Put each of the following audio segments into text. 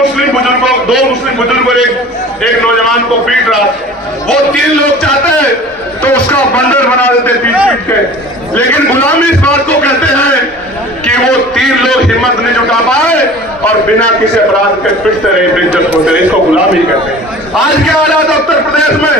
मुस्लिम बुजुर्गों, 2 मुस्लिम बुजुर्गों एक नौजवान को पीट रहा था। वो 3 लोग चाहते तो उसका बंदर बना देते पीट के, लेकिन गुलामी इस बात को कहते हैं कि वो 3 लोग हिम्मत नहीं जुटा पाए और बिना किसी अपराध के पिटते रहे, बेइज्जत होते रहे। इसको गुलामी कहते हैं। आज क्या हालात उत्तर प्रदेश में,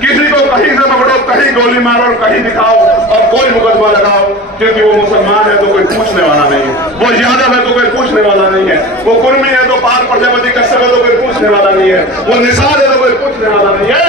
किसी को कहीं से पकड़ो, कहीं गोली मारो और कहीं दिखाओ और कोई मुकदमा लगाओ, क्योंकि वो मुसलमान है तो कोई पूछने वाला नहीं है, वो यादव है तो कोई पूछने वाला नहीं है, वो कुर्मी है तो पार प्रजापति कश्यप है तो कोई पूछने वाला नहीं है, वो निषाद है तो कोई पूछने वाला नहीं है,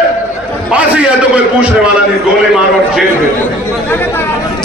फांसी है तो कोई पूछने वाला नहीं, गोली मारो और जेल भेजो।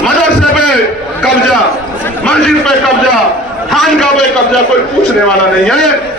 मदरसे पे कब्जा, मस्जिद पे कब्जा, खानका पे कब्जा, कोई पूछने वाला नहीं है।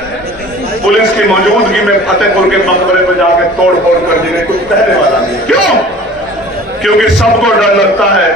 पुलिस की मौजूदगी में फतेहपुर के मकबरे में जाके तोड़ फोड़ कर दी गई, कुछ कहने वाला नहीं। क्यों? क्योंकि सबको डर लगता है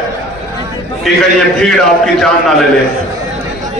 कि कहीं ये भीड़ आपकी जान ना ले ले।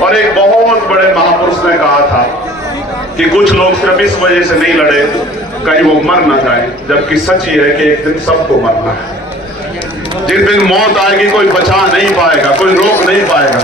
और एक बहुत बड़े महापुरुष ने कहा था कि कुछ लोग सिर्फ इस वजह से नहीं लड़े कहीं वो मर ना जाए, जबकि सच ये है कि एक दिन सबको मरना है। जिस दिन मौत आएगी कोई बचा नहीं पाएगा, कोई रोक नहीं पाएगा।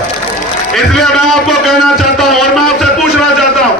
इसलिए मैं आपको कहना चाहता हूं और मैं आपसे पूछना चाहता हूं,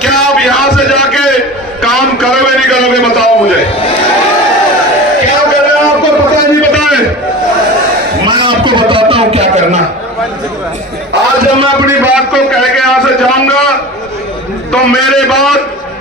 क्या आप यहां से जाके काम करोगे नहीं करोगे? बताओ मुझे, क्या कर रहे हैं आपको पता नहीं? बताएं, मैं आपको बताता हूं क्या करना। आज जब मैं अपनी बात को कह के यहां से जाऊंगा तो मेरे बाद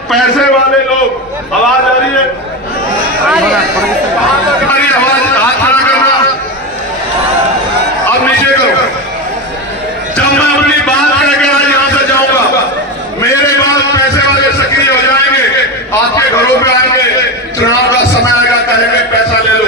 पैसे वाले लोग, आवाज आ रही है? आवाज, हाथ खड़ा करना, अब नीचे करो। जब मैं अपनी बात कह के आज यहां से जाऊंगा, मेरे बाद पैसे वाले सक्रिय हो जाएंगे, आपके घरों पे आएंगे, चुनाव का समय आएगा, कहेंगे पैसा ले लो,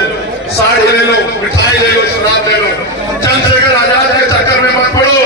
साड़ी ले लो, मिठाई ले लो, शराब ले लो। चंद्रशेखर आजाद के चक्कर में मत पड़ो।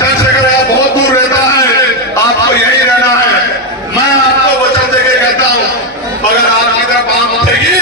चंद्रशेखर आजाद बहुत दूर रहता है, आपको यही रहना है। मैं आपको वचन देके कहता हूं, अगर आपकी तरफ आंख उठेगी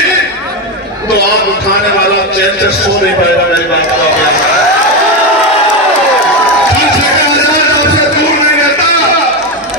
तो आंख उठाने वाला चैन से सो नहीं पाएगा। मेरी बात को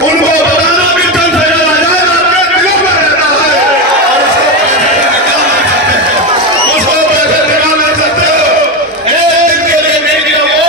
उनको बताना कि चंद्रशेखर आजाद आपके दिलों में रहता है और उसको पैसे दिला ले सकते हो। एक दिन के लिए नहीं दिया वो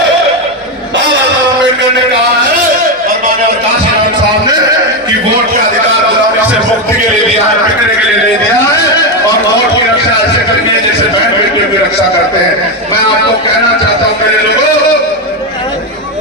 बाबा साहब अम्बेडकर ने कहा है और माननीय काशीराम साहब ने कि वोट का अधिकार गुलामी से मुक्ति के लिए दिया है, बिकने के लिए नहीं दिया है। और वोट की रक्षा ऐसे करनी है जैसे बहन बेटियों की रक्षा करते हैं। मैं आपको कहना चाहता हूं मेरे लोगों,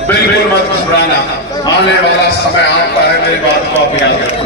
बिल्कुल मत घबराना, आने वाला समय आपका है। मेरी बात को आप याद रखो।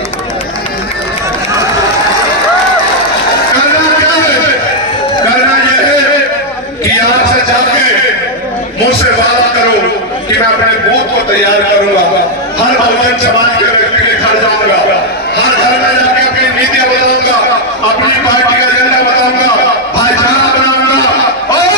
करना यह है कि यहां से जाके मुझसे वादा करो कि मैं अपने बूथ को तैयार करूंगा, हर बहुजन समाज के व्यक्ति के घर जाऊंगा, हर घर में जाके अपनी नीतियां बताऊंगा, अपनी पार्टी का एजेंडा बताऊंगा, भाईचारा बनाऊंगा और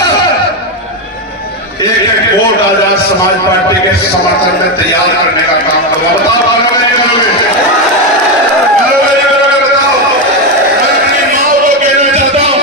एक वोट आजाद समाज पार्टी के समर्थन में तैयार करने का काम करूंगा। बताओ करोगे नहीं करोगे? करोगे नहीं करोगे? बताओ। मैं अपनी माँ को कहना चाहता हूँ,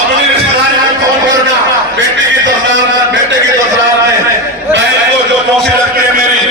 अपनी रिश्तेदारी में फोन करना, बेटी की तस्वीर, बेटे की तस्वीर में, बहन को जो मौसी लगती है मेरी,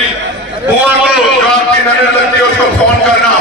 बुआ को जो आपकी नजर लगती है उसको फोन करना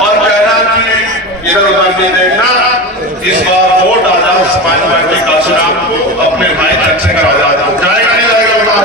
और कहना कि इधर उधर नहीं देखना, इस बार वोट आजाद समाज पार्टी का चुनाव अपने भाई चंद्रशेखर आजाद को जाएगा नहीं जाएगा? बताओ।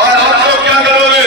और आप लोग क्या करोगे?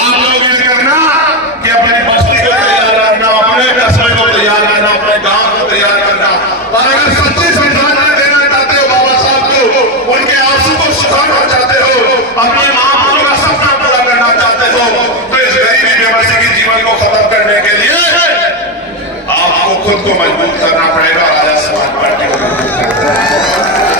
आप लोग ये करना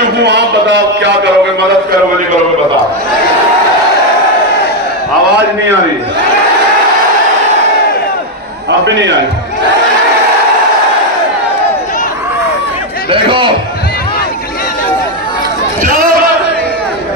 चुप हूं, आप बताओ क्या करोगे, मदद करोगे नहीं करोगे बताओ। आवाज नहीं आ रही, अब भी नहीं आई। देखो, जब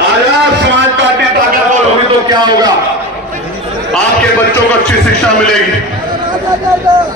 आजाद समाज पार्टी ताकतवर होगी तो क्या होगा, आपके बच्चों को अच्छी शिक्षा मिलेगी,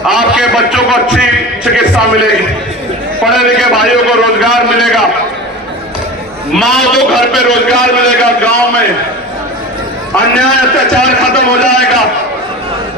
आपके बच्चों को अच्छी चिकित्सा मिलेगी, पढ़े लिखे भाइयों को रोजगार मिलेगा, मां को घर पे रोजगार मिलेगा, गांव में अन्याय अत्याचार खत्म हो जाएगा,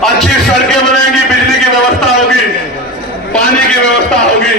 अच्छी सड़कें बनेंगी, बिजली की व्यवस्था होगी, पानी की व्यवस्था होगी,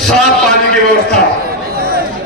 साफ पानी की व्यवस्था,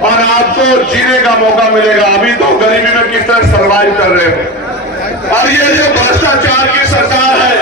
और आपको जीने का मौका मिलेगा। अभी तो गरीबी में किस तरह सर्वाइव कर रहे हो। और ये जो भ्रष्टाचार की सरकार है,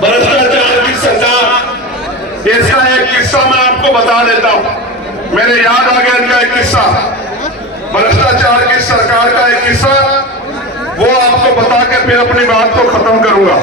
भ्रष्टाचार की सरकार, इसका एक किस्सा मैं आपको बता देता हूं, मेरे याद आ गया इनका एक किस्सा, भ्रष्टाचार की सरकार का एक किस्सा, वो आपको बता के फिर अपनी बात को खत्म करूंगा।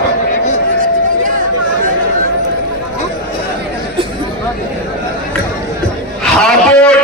हापुड़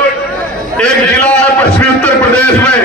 एक जिला है पश्चिमी उत्तर प्रदेश में,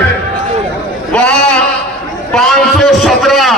वहां 517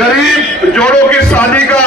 गरीब जोड़ों की शादी का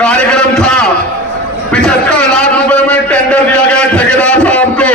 कार्यक्रम था। 75 लाख रुपए में टेंडर दिया गया ठेकेदार साहब को,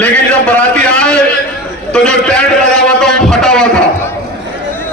लेकिन जब बाराती आए तो जो टेंट लगा हुआ था वो फटा हुआ था,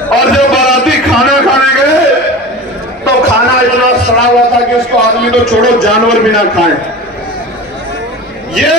और जब बाराती खाना खाने गए तो खाना इतना सड़ा हुआ था कि उसको आदमी तो छोड़ो जानवर भी ना खाएं। ये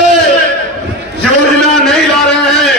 योजना नहीं ला रहे हैं,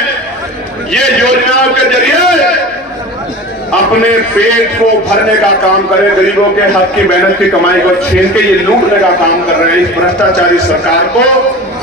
ये योजनाओं के जरिए अपने पेट को भरने का काम करे, गरीबों के हक की मेहनत की कमाई को छीन के ये लूटने का काम कर रहे हैं। इस भ्रष्टाचारी सरकार को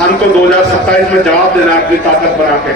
हमको 2027 में जवाब देना अपनी ताकत बना के।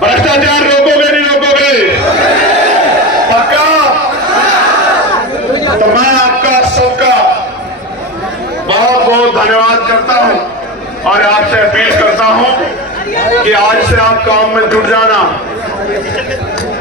भ्रष्टाचार रोकोगे नहीं रोकोगे? पक्का? तो मैं आपका सबका बहुत बहुत धन्यवाद करता हूं और आपसे अपील करता हूं कि आज से आप काम में जुट जाना।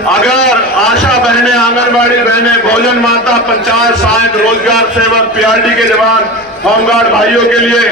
अगर आशा बहनें, आंगनबाड़ी बहनें, भोजन माता, पंचायत सहायक, रोजगार सेवक, पीआरडी के जवान, होमगार्ड भाइयों के लिए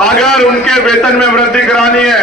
अगर उनके वेतन में वृद्धि करानी है,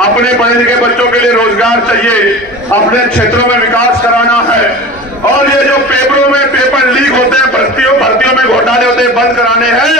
अपने पढ़े लिखे बच्चों के लिए रोजगार चाहिए, अपने क्षेत्रों में विकास कराना है, और ये जो पेपरों में पेपर लीक होते हैं, भर्तियों में घोटाले होते हैं, बंद कराने हैं,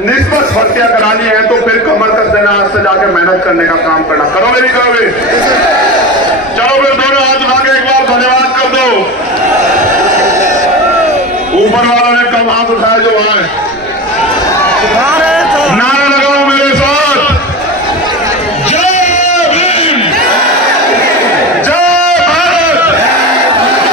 निष्पक्ष भर्तियां करानी है, तो फिर कमर कस देना, आज से जाके मेहनत करने का काम करना। करोगे नहीं करोगे? चलो फिर दोनों हाथ उठा के एक बार धन्यवाद कर दो। ऊपर वालों ने कम हाथ उठाया जो वहां है। नारा